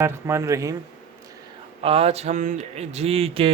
रहमान रहीम। आज हम जी के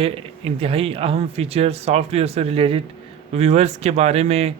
इंतहाई अहम फीचर सॉफ्टवेयर से रिलेटेड व्यूवर्स के बारे में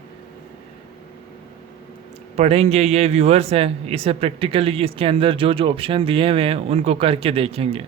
पढ़ेंगे। ये व्यूवर्स है, इसे प्रैक्टिकली इसके अंदर जो जो ऑप्शन दिए हुए हैं उनको करके देखेंगे।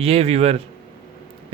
ये व्यूवर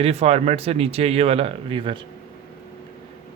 रिफॉर्मेट से नीचे ये वाला व्यूवर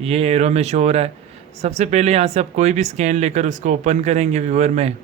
ये एरो में शो हो रहा है। सबसे पहले यहाँ से आप कोई भी स्कैन लेकर उसको ओपन करेंगे व्यूवर में।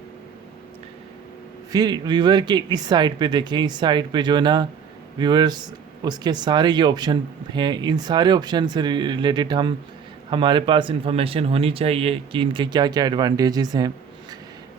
फिर व्यूवर के इस साइड पे देखें, इस साइड पे जो है ना व्यूअर्स, उसके सारे ये ऑप्शन हैं। इन सारे ऑप्शन से रिलेटेड हमारे पास इंफॉर्मेशन होनी चाहिए कि इनके क्या क्या एडवांटेजेस हैं।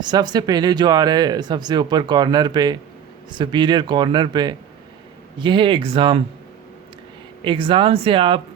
सबसे पहले जो आ रहा है सबसे ऊपर कॉर्नर पे, सुपीरियर कॉर्नर पे, यह है एग्ज़ाम। एग्ज़ाम से आप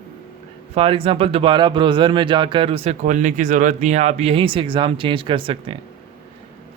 फॉर एग्ज़ाम्पल दोबारा ब्राउज़र में जाकर उसे खोलने की ज़रूरत नहीं है, आप यहीं से एग्ज़ाम चेंज कर सकते हैं।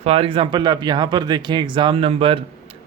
फॉर एग्ज़ाम्पल आप यहाँ पर देखें एग्ज़ाम नंबर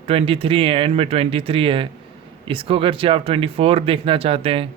23 है, एंड में 23 है। इसको अगर चाहे आप 24 देखना चाहते हैं,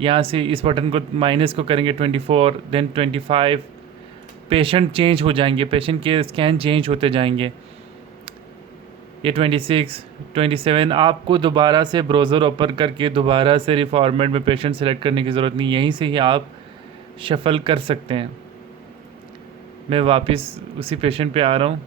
यहाँ से इस बटन को माइनस को करेंगे 24, देन 25। पेशेंट चेंज हो जाएंगे, पेशेंट के स्कैन चेंज होते जाएंगे। ये 26, 27। आपको दोबारा से ब्राउज़र ओपन करके दोबारा से रिफॉर्मेट में पेशेंट सेलेक्ट करने की ज़रूरत नहीं, यहीं से ही आप शफल कर सकते हैं। मैं वापस उसी पेशेंट पे आ रहा हूँ।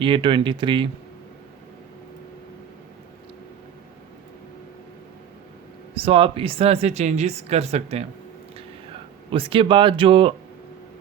ये 23। सो आप इस तरह से चेंजेस कर सकते हैं। उसके बाद जो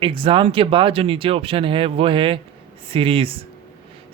एग्ज़ाम के बाद जो नीचे ऑप्शन है वो है सीरीज़।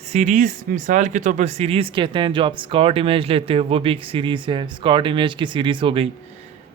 सीरीज़ मिसाल के तौर पर सीरीज़ कहते हैं, जो आप स्कॉट इमेज लेते हो वो भी एक सीरीज़ है, स्कॉट इमेज की सीरीज़ हो गई।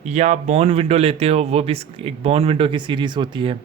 या आप बॉर्न विंडो लेते हो, वो भी एक बॉर्न विंडो की सीरीज़ होती है।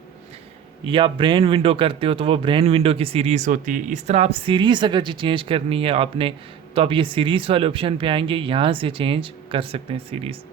या ब्रेन विंडो करते हो तो वो ब्रेन विंडो की सीरीज़ होती है। इस तरह आप सीरीज़ अगर चेंज करनी है आपने, तो आप ये सीरीज़ वाले ऑप्शन पे आएंगे, यहाँ से चेंज कर सकते हैं सीरीज़।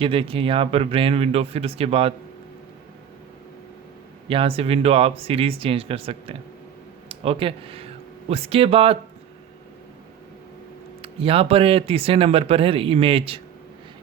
ये देखिए यहाँ पर ब्रेन विंडो, फिर उसके बाद यहाँ से विंडो आप सीरीज़ चेंज कर सकते हैं। ओके, उसके बाद यहाँ पर है तीसरे नंबर पर है इमेज।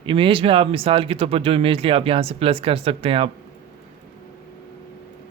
इमेज में आप मिसाल के तौर पर जो इमेज लिए आप यहाँ से प्लस कर सकते हैं। आप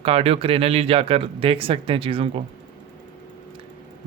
कार्डियो क्रेनली जाकर देख सकते हैं चीज़ों को,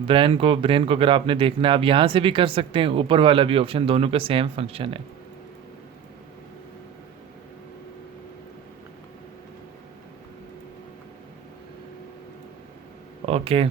ब्रेन को अगर आपने देखना है आप यहाँ से भी कर सकते हैं। ऊपर वाला भी ऑप्शन, दोनों का सेम फंक्शन है। ओके,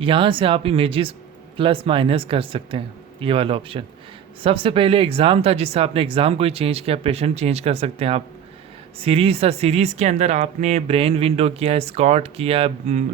यहाँ से आप इमेजेस प्लस माइनस कर सकते हैं, ये वाला ऑप्शन। सबसे पहले एग्ज़ाम था जिससे आपने एग्ज़ाम को ही चेंज किया, पेशेंट चेंज कर सकते हैं आप। सीरीज़ था, सीरीज़ के अंदर आपने ब्रेन विंडो किया है, स्कॉट किया है,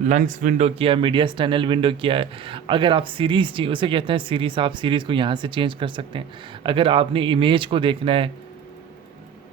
लंग्स विंडो किया है, मीडिया स्टेनल विंडो किया है। अगर आप सीरीज़ उसे कहते हैं सीरीज़, आप सीरीज़ को यहाँ से चेंज कर सकते हैं। अगर आपने इमेज को देखना है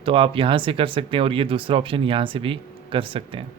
तो आप यहाँ से कर सकते हैं, और ये दूसरा ऑप्शन यहाँ से भी कर सकते हैं।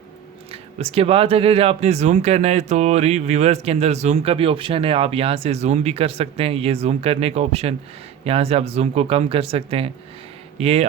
उसके बाद अगर आपने जूम करना है तो व्यूअर्स के अंदर जूम का भी ऑप्शन है, आप यहाँ से जूम भी कर सकते हैं। ये जूम करने का ऑप्शन, यहाँ से आप जूम को कम कर सकते हैं। ये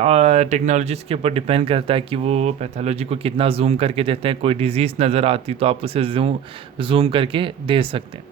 टेक्नोलॉजीज़ के ऊपर डिपेंड करता है कि वो पैथोलॉजी को कितना जूम करके देते हैं। कोई डिज़ीज़ नज़र आती तो आप उसे जूम करके दे सकते हैं।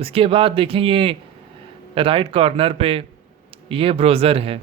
उसके बाद देखें ये राइट कॉर्नर पे ये ब्राउज़र है।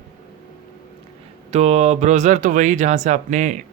तो ब्राउज़र तो वही जहाँ से आपने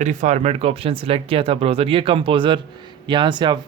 रिफॉर्मेट का ऑप्शन सेलेक्ट किया था, ब्राउज़र। ये कंपोज़र, यहाँ से आप,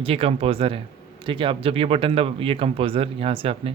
ये कंपोज़र है, ठीक है। आप जब ये बटन दब, ये कंपोज़र, यहाँ से आपने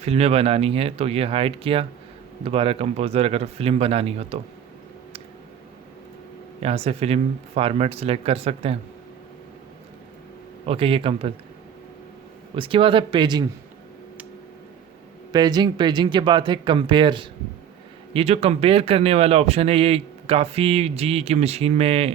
फिल्में बनानी है तो ये हाइड किया, दोबारा कंपोज़र अगर फ़िल्म बनानी हो तो यहाँ से फ़िल्म फॉर्मेट सेलेक्ट कर सकते हैं। ओके, ये कंपोज। उसके बाद है पेजिंग। पेजिंग के बाद है कंपेयर। ये जो कंपेयर करने वाला ऑप्शन है ये काफ़ी जी की मशीन में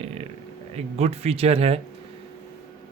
एक गुड फीचर है।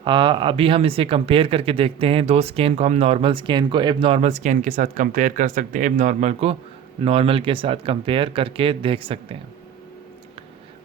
अभी हम इसे कंपेयर करके देखते हैं। दो स्कैन को, हम नॉर्मल स्कैन को एब नॉर्मल स्कैन के साथ कंपेयर कर सकते हैं, एब नॉर्मल को नॉर्मल के साथ कंपेयर करके देख सकते हैं।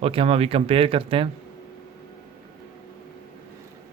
ओके, हम अभी कंपेयर करते हैं।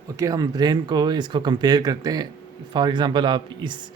ओके, हम ब्रेन को इसको कंपेयर करते हैं। फॉर एग्ज़ाम्पल आप इस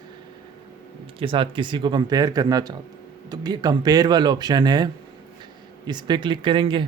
के साथ किसी को कंपेयर करना चाहते तो ये कंपेयर वाला ऑप्शन है, इस पर क्लिक करेंगे।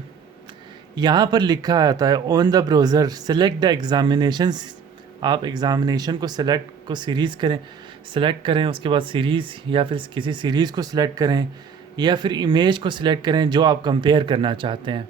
यहाँ पर लिखा आता है on the browser select the examinations. आप एग्ज़ामिनेशन को सेलेक्ट सीरीज़ करें, सेलेक्ट करें, उसके बाद सीरीज़ या फिर किसी सीरीज़ को सिलेक्ट करें। या फिर इमेज को सिलेक्ट करें जो आप कंपेयर करना चाहते हैं,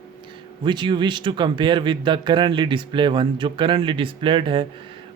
which you wish to compare with the currently display one, जो करंटली डिस्प्लेड है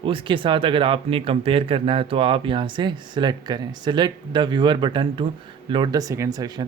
उसके साथ अगर आपने कंपेयर करना है तो आप यहाँ से सिलेक्ट करें, select the viewer button to load the second section.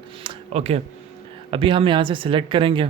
Okay, अभी हम यहाँ से सिलेक्ट करेंगे।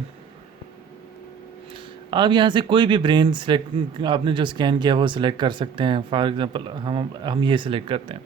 आप यहाँ से कोई भी ब्रेन सिलेक्ट, आपने जो स्कैन किया वो सिलेक्ट कर सकते हैं। फॉर एग्ज़ाम्पल हम ये सिलेक्ट करते हैं,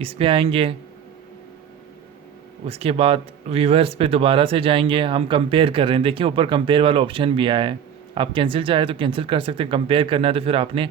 इस पे आएंगे, उसके बाद व्यूअर्स पे दोबारा से जाएंगे। हम कंपेयर कर रहे हैं, देखिए ऊपर कंपेयर वाला ऑप्शन भी आया है। आप कैंसिल चाहे तो कैंसिल कर सकते हैं, कंपेयर करना है तो फिर आपने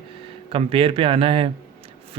कंपेयर पे आना है,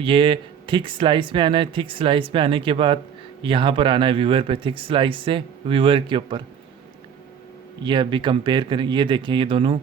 ये थिक स्लाइस में आना है। थिक स्लाइस पे आने के बाद यहाँ पर आना है व्यूअर पे, थिक स्लाइस से व्यूअर के ऊपर। ये अभी कंपेयर करें, ये देखें ये दोनों,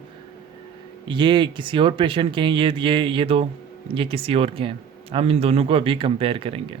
ये किसी और पेशेंट के हैं, ये दो ये किसी और के हैं। हम इन दोनों को अभी कंपेयर करेंगे।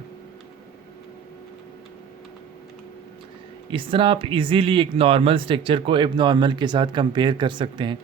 इस तरह आप इजीली एक नॉर्मल स्ट्रक्चर को एबनॉर्मल के साथ कंपेयर कर सकते हैं।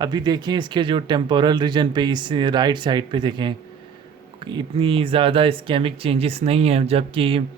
अभी देखें इसके जो टेम्पोरल रीजन पे, इस राइट साइड पे देखें इतनी ज़्यादा इस्केमिक चेंजेस नहीं हैं, जबकि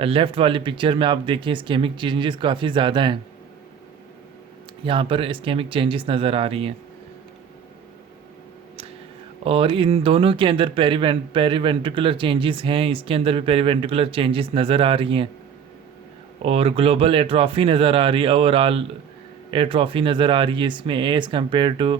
लेफ़्ट वाली पिक्चर में आप देखें इस्केमिक चेंजेस काफ़ी ज़्यादा हैं। यहाँ पर इस्केमिक चेंजेस नज़र आ रही हैं और इन दोनों के अंदर पेरीवेंट्रिकुलर चेंजेस हैं, इसके अंदर भी पेरीवेंट्रिकुलर चेंजेस नज़र आ रही हैं और ग्लोबल एट्रॉफी नज़र आ रही है, ओवरऑल एट्रॉफी नज़र आ रही है इसमें। As compare to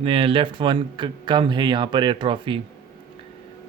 left one कम है यहाँ पर एट्रॉफी।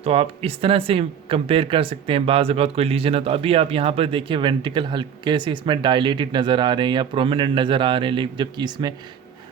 तो आप इस तरह से कंपेयर कर सकते हैं। बाज़ अगर कोई लीजन है तो अभी आप यहाँ पर देखिए वेंट्रिकल हल्के से इसमें डायलेटेड नज़र आ रहे हैं या प्रोमिनेंट नज़र आ रहे हैं, जबकि इसमें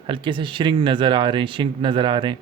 हल्के से श्रिंक नज़र आ रहे हैं, श्रिंक नज़र आ रहे हैं।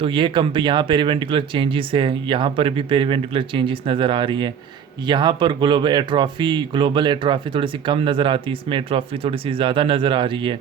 तो ये यहाँ पेरीवेंट्रिकुलर चेंजेस है, यहाँ पर भी पेरीवेंट्रिकुलर चेंजेस नज़र आ रही है। यहाँ पर ग्लोबल एट्रॉफी थोड़ी सी कम नज़र आती है, इसमें एट्रॉफी थोड़ी सी ज़्यादा नज़र आ रही है।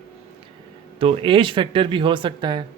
तो एज फैक्टर भी हो सकता है।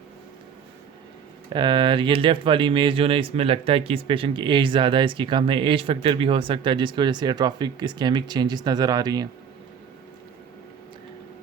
ये लेफ़्ट वाली इमेज जो है इसमें लगता है कि इस पेशेंट की एज ज़्यादा है, इसकी कम है। एज फैक्टर भी हो सकता है जिसकी वजह से एट्रॉफिक इस्केमिक चेंजेस नज़र आ रही हैं।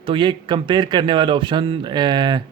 तो ये कंपेयर करने वाला ऑप्शन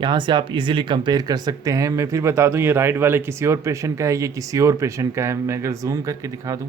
यहाँ से आप इजीली कंपेयर कर सकते हैं। मैं फिर बता दूँ, ये राइट वाले किसी और पेशेंट का है, ये किसी और पेशेंट का है। मैं अगर जूम करके दिखा दूँ,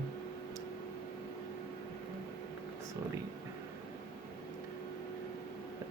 सॉरी,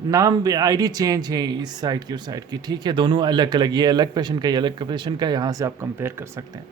नाम आईडी चेंज है इस साइड की उस साइड की, ठीक है, दोनों अलग अलग, ये अलग पेशेंट का, ये अलग पेशेंट का। यहाँ से आप कंपेयर कर सकते हैं।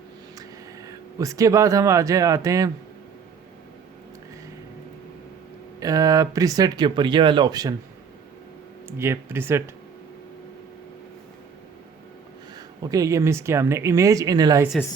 उसके बाद हम आते हैं प्रीसेट के ऊपर, ये वाला ऑप्शन, ये प्रीसेट। ओके, ये मिस किया हमने। इमेज एनालिसिस,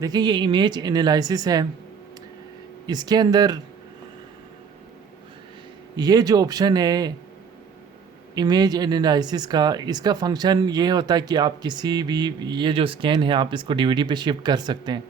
देखिए ये इमेज एनालिसिस है। इसके अंदर ये जो ऑप्शन है इमेज एनालिसिस का, इसका फंक्शन ये होता है कि आप किसी भी, ये जो स्कैन है आप इसको डीवीडी पे शिफ्ट कर सकते हैं,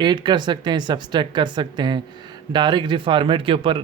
ऐड कर सकते हैं, सब्सट्रैक्ट कर सकते हैं। डायरेक्ट रिफॉर्मेट के ऊपर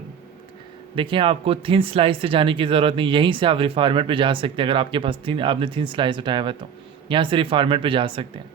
देखिए, आपको थिन स्लाइस से जाने की ज़रूरत नहीं, यहीं से आप रिफॉर्मेट पे जा सकते हैं। अगर आपके पास आपने थिन स्लाइस उठाया हुआ तो यहाँ से रिफॉर्मेट पे जा सकते हैं।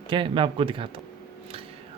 ओके, मैं आपको दिखाता हूँ।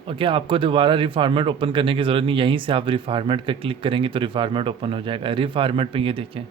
ओके, आपको दोबारा रिफॉर्मेट ओपन करने की ज़रूरत नहीं, यहीं से आप रिफॉर्मेट का क्लिक करेंगे तो रिफॉर्मेट ओपन हो जाएगा। रिफॉर्मेट पे ये देखें,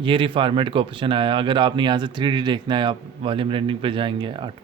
ये रिफॉर्मेट का ऑप्शन आया। अगर आपने यहाँ से 3D देखना है, आप वॉल्यूम रेंडरिंग पे जाएंगे 8,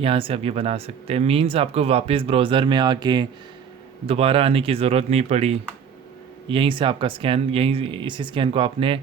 यहाँ से आप ये बना सकते हैं। मीन्स आपको वापस ब्राउज़र में आके दोबारा आने की ज़रूरत नहीं पड़ी, यहीं से आपका स्कैन, यहीं इस स्कैन को आपने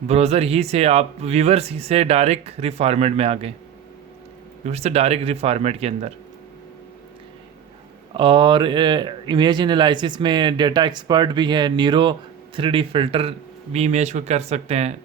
ब्राउज़र ही से, आप व्यूअर्स ही से डायरेक्ट रिफॉर्मेट में आ गए, व्यूअर से डायरेक्ट रिफॉर्मेट के अंदर। और इमेज एनालिसिस में डेटा एक्सपर्ट भी है, नीरो 3D फिल्टर भी इमेज को कर सकते हैं।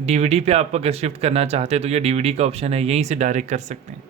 डीवीडी पे आप अगर शिफ्ट करना चाहते हैं तो ये डीवीडी का ऑप्शन है, यहीं से डायरेक्ट कर सकते हैं,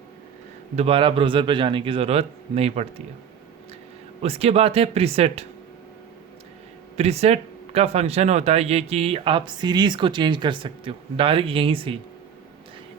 दोबारा ब्राउज़र पे जाने की ज़रूरत नहीं पड़ती है। उसके बाद है प्रीसेट। प्रीसेट का फंक्शन होता है ये कि आप सीरीज़ को चेंज कर सकते हो डायरेक्ट यहीं से ही।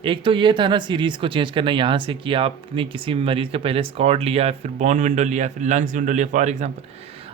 एक तो ये था ना सीरीज़ को चेंज करना यहाँ से, कि आपने किसी मरीज़ का पहले स्कॉड लिया, फिर बोन विंडो लिया, फिर लंग्स विंडो लिया फॉर एग्जांपल,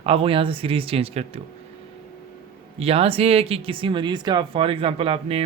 आप वो यहाँ से सीरीज़ चेंज करते हो। यहाँ से है कि किसी मरीज़ का फॉर एग्जांपल आपने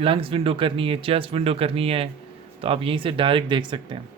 लंग्स विंडो करनी है, चेस्ट विंडो करनी है, तो आप यहीं से डायरेक्ट देख सकते हैं।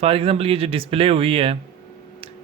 फॉर एग्जांपल ये जो डिस्प्ले हुई है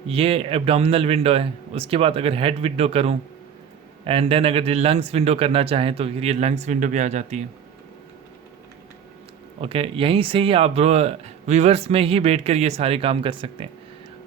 ये एब्डोमिनल विंडो है। उसके बाद अगर हेड विंडो करूँ एंड देन अगर लंग्स विंडो करना चाहें तो फिर ये लंग्स विंडो भी आ जाती है। ओके, यहीं से ही आप व्यूवर्स में ही बैठकर ये सारे काम कर सकते हैं।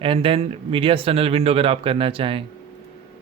And then media tunnel window अगर आप करना चाहें,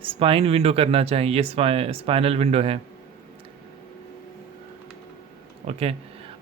स्पाइन विंडो करना चाहें, ये स्पाइनल विंडो है। ओके,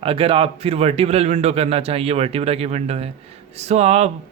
अगर आप फिर वर्टिब्रल विंडो करना चाहें, ये वर्टिब्रा की विंडो है। सो आप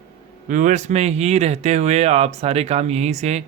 व्यूअर्स में ही रहते हुए आप सारे काम यहीं से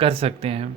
कर सकते हैं।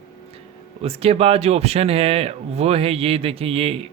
उसके बाद जो ऑप्शन है वो है ये, देखिए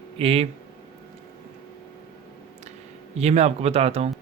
ये मैं आपको बताता हूँ।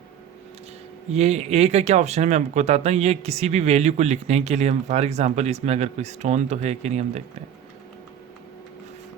ये ए का क्या ऑप्शन है मैं आपको बताता हूँ। ये किसी भी वैल्यू को लिखने के लिए, फॉर एग्जांपल इसमें अगर कोई स्टोन तो है कि नहीं हम देखते हैं।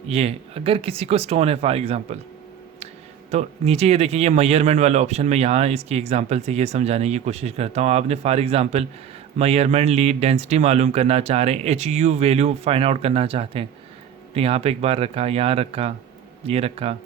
ये अगर किसी को स्टोन है फॉर एग्जांपल, तो नीचे ये देखिए, ये मेजरमेंट वाला ऑप्शन में यहाँ इसकी एग्जांपल से ये समझाने की कोशिश करता हूँ। आपने फॉर एग्जांपल मेजरमेंट ली, डेंसिटी मालूम करना चाह रहे हैं, H U value find out करना चाहते हैं, तो यहाँ पे एक बार रखा, यहाँ रखा, ये रखा।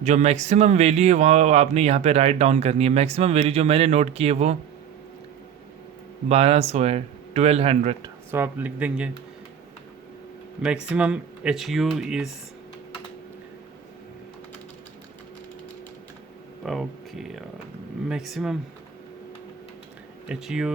जो मैक्सिमम वैल्यू है वहाँ आपने यहाँ पे राइट डाउन करनी है। मैक्सिमम वैल्यू जो मैंने नोट की है वो 1200 है, 1200। सो आप लिख देंगे maximum H U is, okay, maximum H U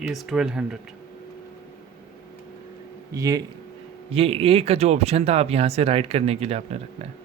is 1200। ये ए का जो ऑप्शन था आप यहाँ से राइट करने के लिए आपने रखना है।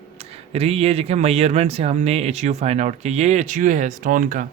ये देखिए मेजरमेंट से हमने एच यू फाइंड आउट किया। ये एच यू है स्टोन का,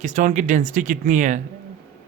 कि स्टोन की डेंसिटी कितनी है।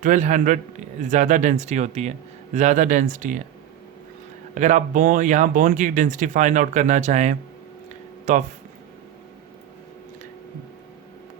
1200 ज़्यादा डेंसिटी होती है, ज़्यादा डेंसिटी है। अगर आप यहाँ बोन की डेंसिटी फाइंड आउट करना चाहें तो आप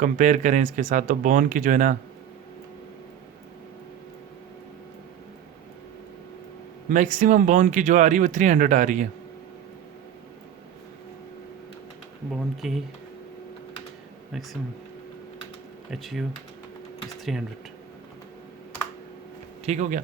कंपेयर करें इसके साथ, तो बोन की जो है ना मैक्सिमम बोन की जो आ रही है वो 300 आ रही है। बोन की मैक्सिमम एच यू इस 300। ठीक हो गया।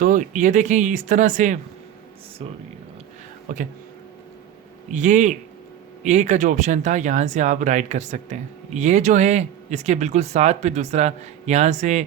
तो ये देखें इस तरह से, सॉरी, ओके, ये ए का जो ऑप्शन था यहाँ से आप राइट कर सकते हैं। ये जो है इसके बिल्कुल साथ पे दूसरा यहाँ से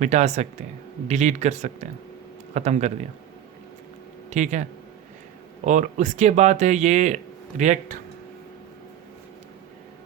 मिटा सकते हैं, डिलीट कर सकते हैं, ख़त्म कर दिया। ठीक है। और उसके बाद है ये रिएक्ट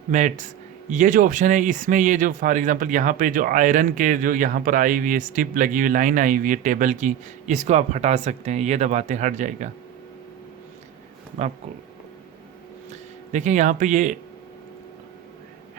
मेट्स। ये जो ऑप्शन है इसमें ये जो फॉर एग्जांपल यहाँ पे जो आयरन के जो यहाँ पर आई हुई है स्ट्रिप लगी हुई, लाइन आई हुई है टेबल की, इसको आप हटा सकते हैं। ये दबाते हट जाएगा। आपको देखिए यहाँ पे ये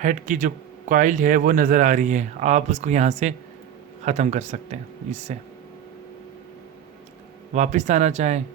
हेड की जो कॉइल है वो नज़र आ रही है, आप उसको यहाँ से ख़त्म कर सकते हैं। इससे वापस लाना चाहें,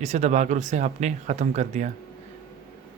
इसे दबाकर उससे आपने ख़त्म कर दिया,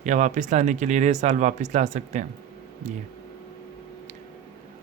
या वापस लाने के लिए साल वापस ला सकते हैं ये।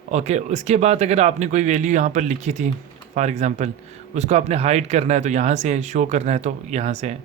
ओके, उसके बाद अगर आपने कोई वैल्यू यहाँ पर लिखी थी फॉर एग्ज़ाम्पल, उसको आपने हाइड करना है तो यहाँ से, शो करना है तो यहाँ से,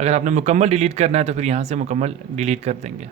अगर आपने मुकम्मल डिलीट करना है तो फिर यहाँ से मुकम्मल डिलीट कर देंगे।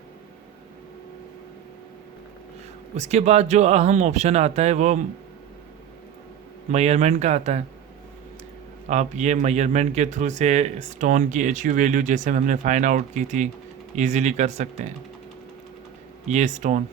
उसके बाद जो अहम ऑप्शन आता है वो मेजरमेंट का आता है। आप ये मेजरमेंट के थ्रू से स्टोन की एच यू वैल्यू जैसे हमने फाइंड आउट की थी इजीली कर सकते हैं। ये स्टोन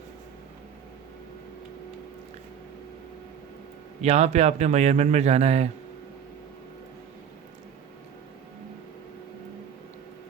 यहाँ पे आपने मेजरमेंट में जाना है।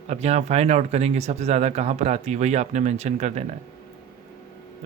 अब यहाँ फाइंड आउट करेंगे सबसे ज़्यादा कहाँ पर आती है, वही आपने मेंशन कर देना है।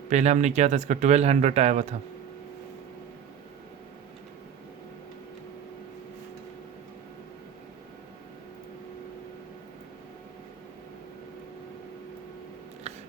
पहले हमने किया था, इसका 1200 आया हुआ था।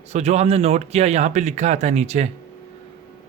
सो जो हमने नोट किया यहाँ पे लिखा आता है नीचे,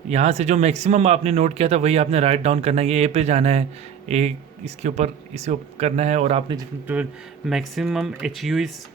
यहाँ से जो मैक्सिमम आपने नोट किया था वही आपने राइट डाउन करना है। ये ए पे जाना है, ए इसके ऊपर इसे करना है, और आपने मैक्सिमम एच यू इज़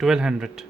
1200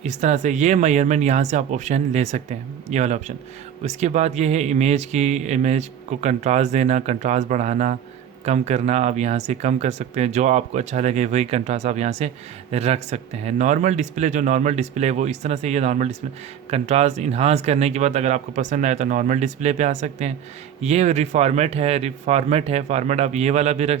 इस तरह से ये मेजरमेंट यहाँ से आप ऑप्शन ले सकते हैं, ये वाला ऑप्शन। उसके बाद ये है इमेज को कंट्रास्ट देना, कंट्रास्ट बढ़ाना, कम करना। आप यहाँ से कम कर सकते हैं, जो आपको अच्छा लगे वही कंट्रास्ट आप यहाँ से रख सकते हैं। नॉर्मल डिस्प्ले, जो नॉर्मल डिस्प्ले है वो इस तरह से, ये नॉर्मल डिस्प्ले कंट्रास्ट इन्हांस करने के बाद अगर आपको पसंद आए तो नॉर्मल डिस्प्ले पे आ सकते हैं। ये रिफॉर्मेट फॉर्मेट आप ये वाला भी रख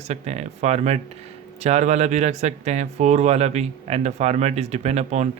सकते हैं, फॉर्मेट 4 वाला भी रख सकते हैं, 4 वाला भी। And the format is depend upon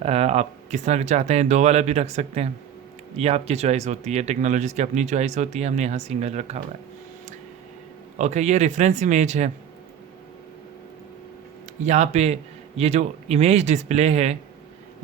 आप किस तरह का चाहते हैं, 2 वाला भी रख सकते हैं। ये आपकी चॉइस होती है, टेक्नोलॉजीज़ की अपनी चॉइस होती है। हमने यहाँ सिंगल रखा हुआ है। ओके, ये रेफरेंस इमेज है। यहाँ पे ये जो इमेज डिस्प्ले है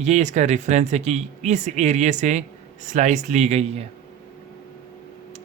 ये इसका रेफरेंस है कि इस एरिया से स्लाइस ली गई है।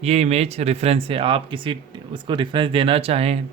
ये इमेज रेफरेंस है। आप किसी उसको रेफरेंस देना चाहें,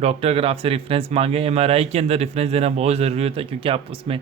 डॉक्टर अगर आपसे रेफरेंस मांगे, एमआरआई के अंदर रेफरेंस देना बहुत ज़रूरी होता है क्योंकि आप उसमें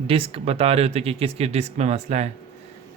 डिस्क बता रहे होते हैं कि किस किस डिस्क में मसला है।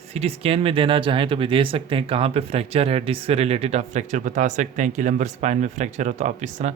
सीटी स्कैन में देना चाहें तो भी दे सकते हैं, कहाँ पे फ्रैक्चर है, डिस्क से रिलेटेड आप फ्रैक्चर बता सकते हैं कि लंबर स्पाइन में फ्रैक्चर हो तो आप इस तरह,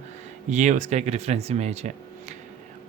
ये उसका एक रेफरेंस इमेज है।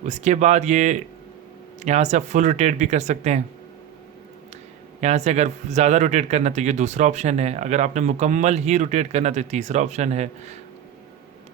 उसके बाद ये यहाँ से आप फुल रोटेट भी कर सकते हैं। यहाँ से अगर ज़्यादा रोटेट करना तो ये दूसरा ऑप्शन है, अगर आपने मुकम्मल ही रोटेट करना तो तीसरा ऑप्शन है।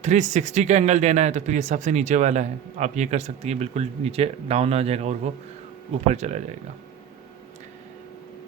360 का एंगल देना है तो फिर ये सबसे नीचे वाला है, आप ये कर सकते हैं, बिल्कुल नीचे डाउन आ जाएगा और वो ऊपर चला जाएगा।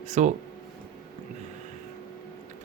सो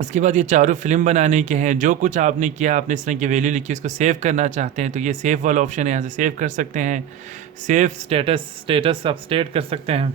उसके बाद ये चारों फिल्म बनाने के हैं। जो कुछ आपने किया, आपने इस तरह की वैल्यू लिखी, उसको सेव करना चाहते हैं तो ये सेव वाला ऑप्शन है, यहाँ से सेव कर सकते हैं। सेव स्टेटस आप स्टेट कर सकते हैं।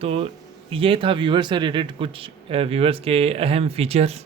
तो ये था व्यूअर से रिलेटेड कुछ व्यूअर्स के अहम फीचर्स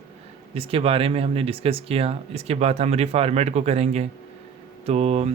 जिसके बारे में हमने डिस्कस किया। इसके बाद हम रिफॉर्मेट को करेंगे, तो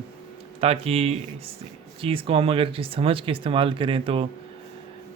ताकि इस चीज़ को हम अगर चीज़ समझ के इस्तेमाल करें तो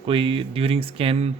कोई ड्यूरिंग स्कैन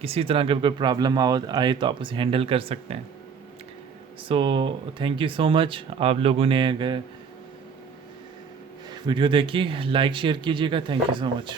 किसी तरह का कोई प्रॉब्लम आए तो आप उसे हैंडल कर सकते हैं। So thank you so much. आप लोगों ने अगर वीडियो देखी, लाइक शेयर कीजिएगा। Thank you so much.